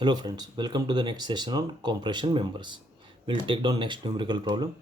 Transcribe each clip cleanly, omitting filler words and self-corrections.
Hello friends, welcome to the next session on compression members. We'll take down next numerical problem.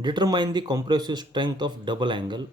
Determine the compressive strength of double angle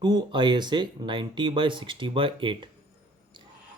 2 ISA 90 by 60 by 8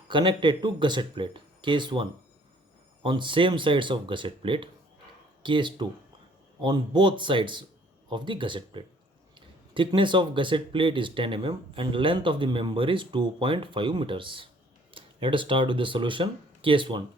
connected to gusset plate. Case 1 on same sides of gusset plate. Case 2 on both sides of the gusset plate. Thickness of gusset plate is 10 mm and length of the member is 2.5 meters. Let us start with the solution. Case 1.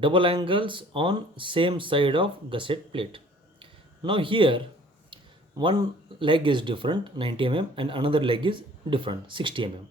Double angles on same side of gusset plate. Now here one leg is different 90 mm and another leg is different 60 mm.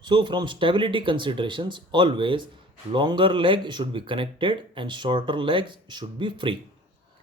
So from stability considerations always longer leg should be connected and shorter legs should be free.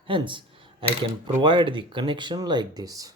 Hence I can provide the connection like this.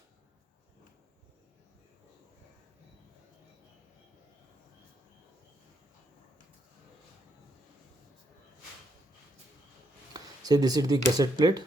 Say this is the gusset plate.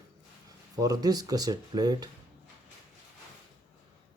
For this gusset plate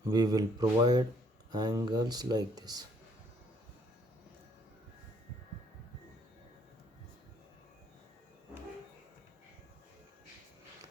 we will provide angles like this.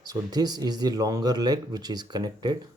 So this is the longer leg which is connected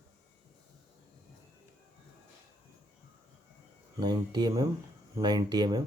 90 mm 90 mm.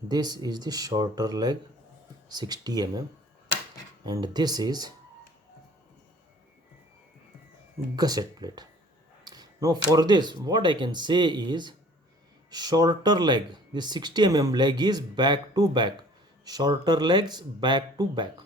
This is the shorter leg 60 mm and this is gusset plate. Now for this what I can say is shorter leg, the 60 mm leg is back to back, shorter legs back to back,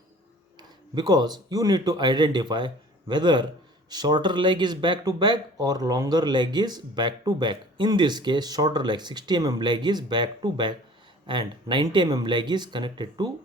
because you need to identify whether shorter leg is back to back or longer leg is back to back. In this case shorter leg 60 mm leg is back to back and 90 mm leg is connected to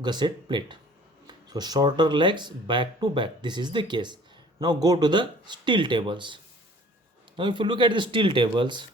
gusset plate. So shorter legs back to back, this is the case. Now go to the steel tables. Now if you look at the steel tables,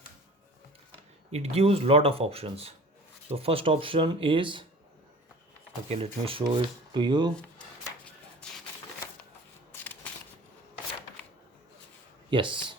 it gives lot of options. So first option is, okay, let me show it to you. Yes,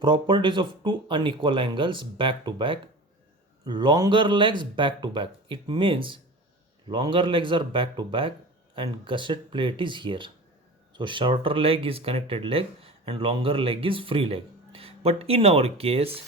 properties of two unequal angles back to back, longer legs back to back. It means longer legs are back to back and gusset plate is here. So shorter leg is connected leg and longer leg is free leg. But in our case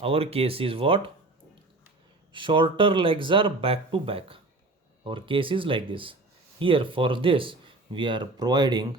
is what? Shorter legs are back to back. Our case is like this. Here for this we are providing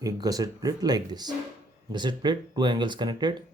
a gusset plate like this. Gusset plate, two angles connected,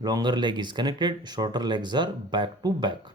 longer leg is connected, shorter legs are back to back.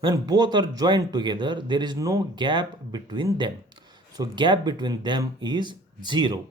When both are joined together, there is no gap between them. So gap between them is 0.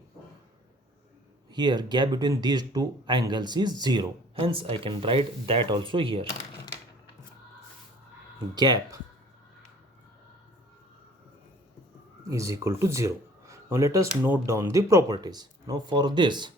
Here gap between these two angles is 0. Hence I can write that also here. Gap is equal to 0. Now let us note down the properties. Now for this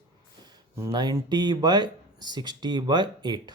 90 by 60 by 8.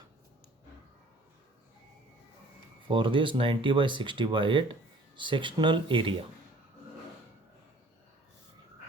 For this 90 by 60 by 8 sectional area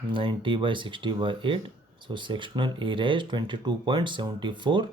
90 by 60 by 8. So sectional area is 22.74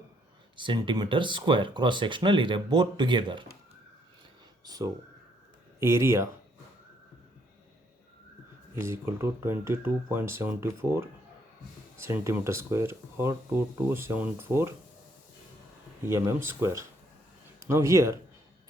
centimeters square, cross sectional area both together. So area is equal to 22.74 centimeter square or 2274 mm square. Now here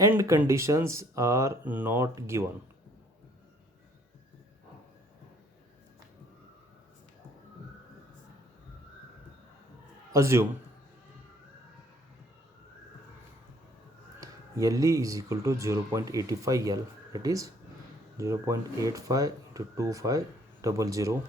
end conditions are not given. Assume LE is equal to 0.85 L, that is 0.85 into 2500.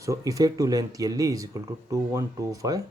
So effective length LE is equal to 2125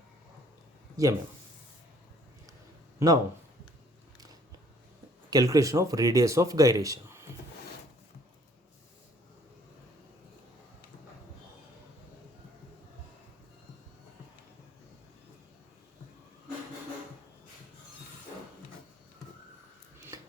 mm. Now calculation of radius of gyration.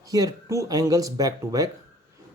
Here two angles back to back,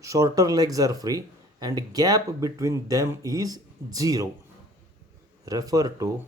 shorter legs are free and gap between them is 0. Refer to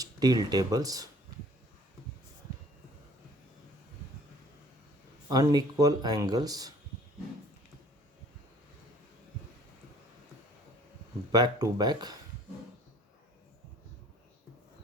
steel tables, unequal angles, back to back,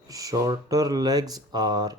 shorter legs are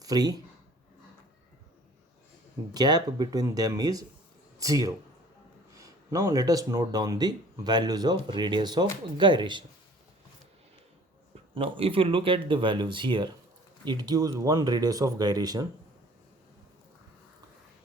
free, gap between them is 0. Now let us note down the values of radius of gyration. Now if you look at the values here, it gives one radius of gyration.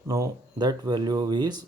Now that value is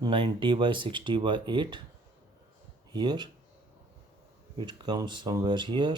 90 by 60 by 8. Here it comes somewhere here,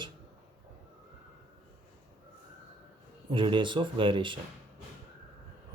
radius of gyration.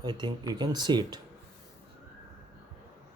I think you can see it,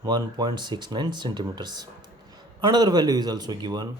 1.69 centimeters. Another value is also given,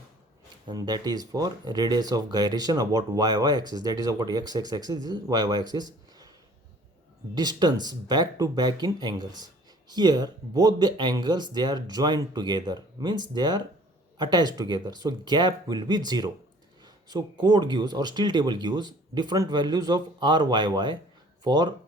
and that is for radius of gyration about y axis, that is about x axis, is y axis. Distance back to back in angles. Here both the angles they are joined together, means they are attached together, so gap will be 0. So code gives or steel table gives different values of RYY for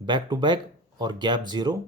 back to back or gap 0,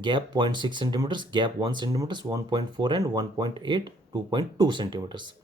gap 0.6 centimeters, gap 1 centimeters, 1.4 and 1.8, 2.2 centimeters.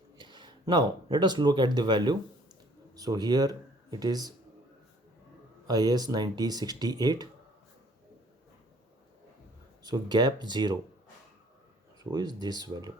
Now let us look at the value. So here it is IS 9068. So gap 0. So is this value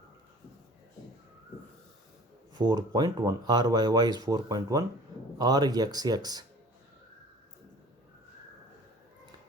4.1. RYY is 4.1. RXX.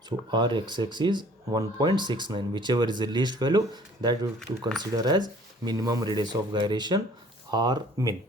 So RXX is 1.69. Whichever is the least value, that we have to consider as minimum radius of gyration R min.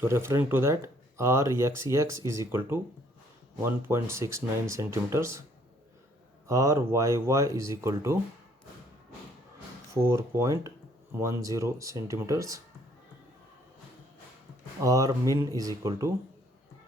So referring to that, RXX is equal to 1.69 centimeters. RYY is equal to 4.10 centimeters. R min is equal to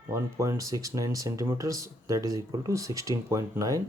1.69 centimeters, that is equal to 16.9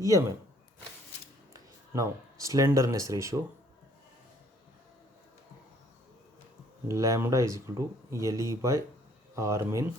mm. Now slenderness ratio, lambda is equal to LE by R min.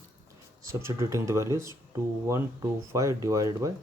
Substituting the values, 2125 divided by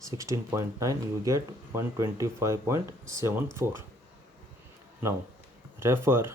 16.9, you get 125.74. Now refer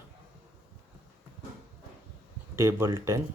table 10.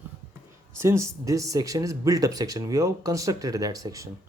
Since this section is built up section, we have constructed that section.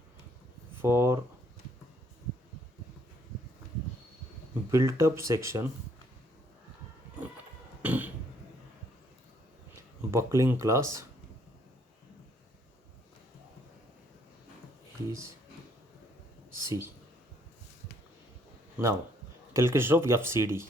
For built up section, buckling class is C. Now calculation of FCD.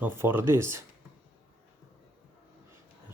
Now for this,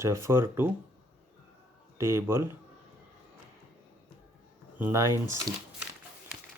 refer to table 9C.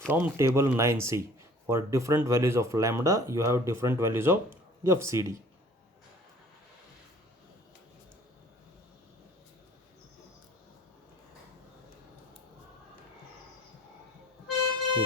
From table 9C, for different values of lambda, you have different values of FCD.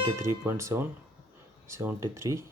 .7, 73.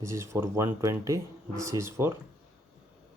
This is for 120. This is for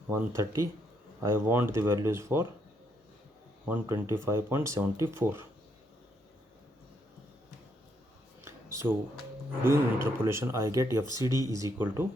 130. I want the values for 125.74. So doing interpolation, I get FCD is equal to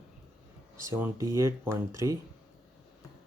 78.3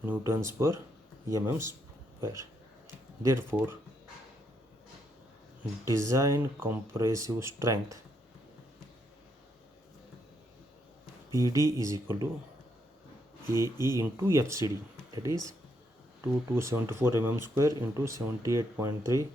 newtons per mm square. Therefore, design compressive strength PD is equal to AE into FCD, that is 2274 mm square into 78.3.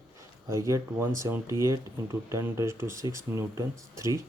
I get 178 into 10 raised to 6 newtons 3,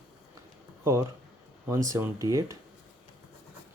or 178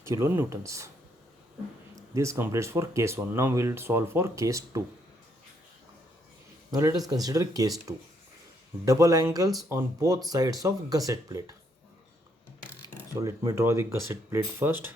kilonewtons. This completes for case 1. Now we will solve for case 2. Now let us consider case 2. Double angles on both sides of gusset plate. So let me draw the gusset plate first.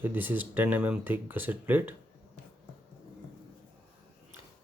So this is 10 mm thick gusset plate.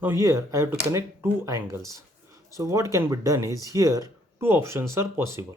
Now here I have to connect two angles. So what can be done is, here two options are possible.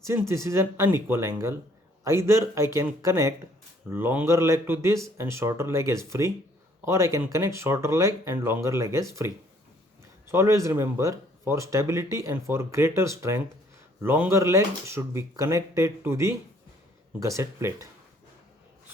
Since this is an unequal angle, either I can connect longer leg to this and shorter leg as free, or I can connect shorter leg and longer leg as free. So always remember, for stability and for greater strength, longer leg should be connected to the gusset plate.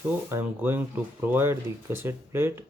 So I am going to provide the gusset plate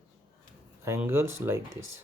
angles like this.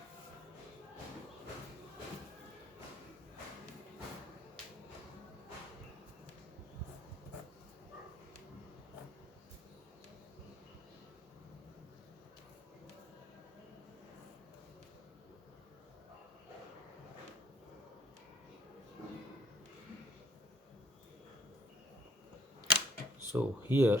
So here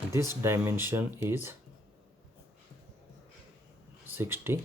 this dimension is 60,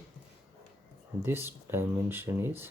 this dimension is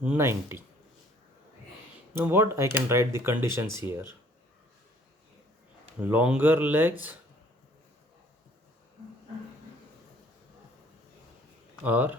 90. Now what I can write the conditions here: longer legs are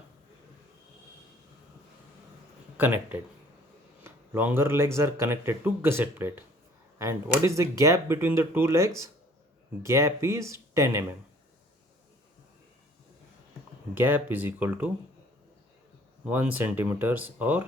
connected. Longer legs are connected to gusset plate. And what is the gap between the two legs? Gap is 10 mm. Gap is equal to 1 centimeters or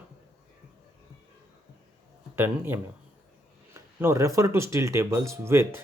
10 mm. Now refer to steel tables with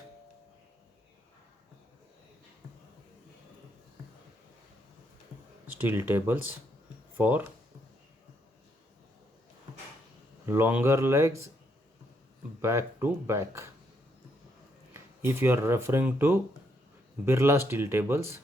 for longer legs back to back. If you are referring to Birla steel tables,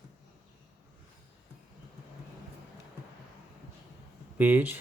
page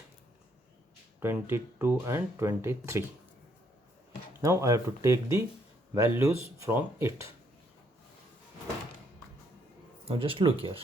22 and 23. Now I have to take the values from it. Now just look here.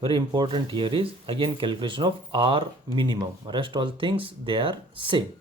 Very important here is again calculation of R minimum. Rest all things they are same.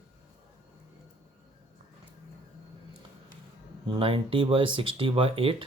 90 by 60 by 8.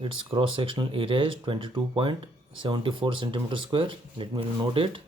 Its cross sectional area is 22.74 centimeter square. Let me note it.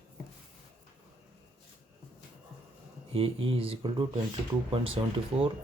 AE is equal to 22.74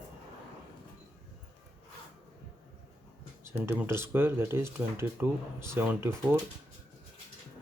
centimeter square, that is 2274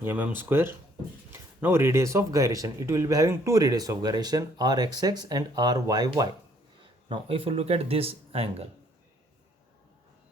mm square. Now radius of gyration, it will be having two radius of gyration, RXX and RYY. Now if you look at this angle,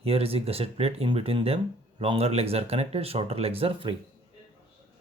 here is a gusset plate, in between them longer legs are connected, shorter legs are free.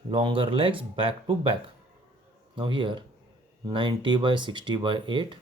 Longer legs back to back. Now here 90 by 60 by 8,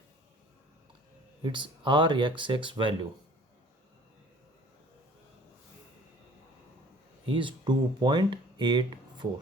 its RXX value is 2.84.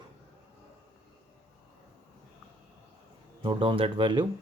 Note down that value.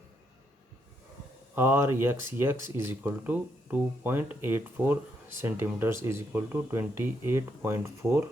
RXX is equal to 2.84 centimeters is equal to 28.4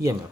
mm.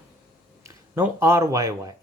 Now RYY.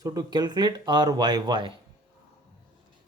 So to calculate RYY,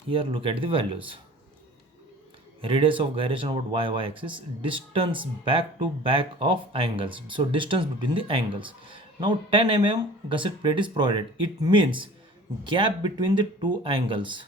here look at the values. Radius of gyration about YY axis, distance back to back of angles. So distance between the angles. Now 10 mm gusset plate is provided. It means gap between the two angles.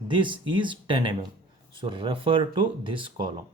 This is 10 mm. So refer to this column.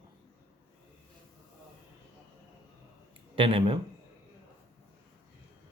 10 mm,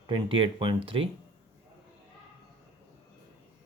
28.3.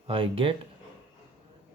I get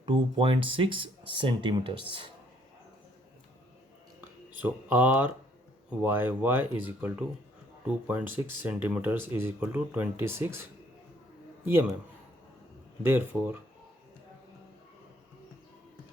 2.6 centimeters. So RYY is equal to 2.6 centimeters is equal to 26 mm. Therefore,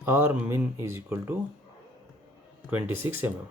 R min is equal to 26 mm.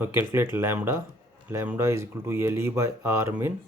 Now calculate lambda. Lambda is equal to LE by R min.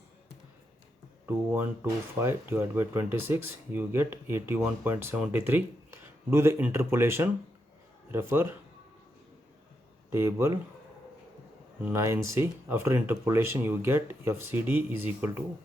2125 divided by 26. You get 81.73. Do the interpolation. Refer table 9C. After interpolation, you get FCD is equal to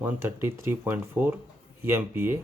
133.4 MPa.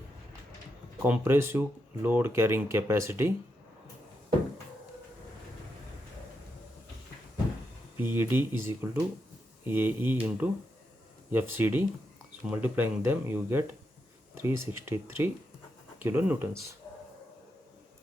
Compressive load carrying capacity PED is equal to AE into FCD. So multiplying them, you get 363 kilonewtons.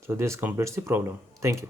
So this completes the problem. Thank you.